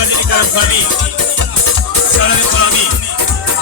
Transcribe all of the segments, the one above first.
فضلی کرمخانی سران قرامی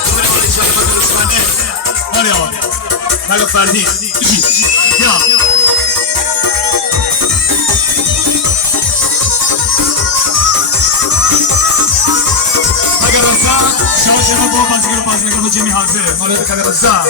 دور آلیشان مدرسانه آره آقا بله فردی یا اگر رسا شما با بازیگر و بازیگر با جمی حاضر مالت کده رسا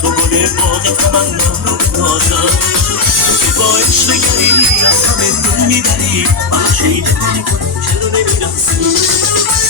تو گل باغ تمنا رو بنازم تو با عشق گری از همه دل میبری بخشی نکنی چرا نمیرسی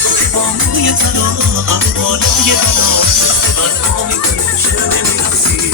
تو که با موی طلا ابو بالای بلا دست بد ما میکنی چرا نمیرسی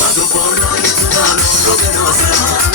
بد و بالای تو رو بنازم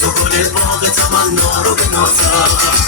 تو گل باغ تمنا رو بنازم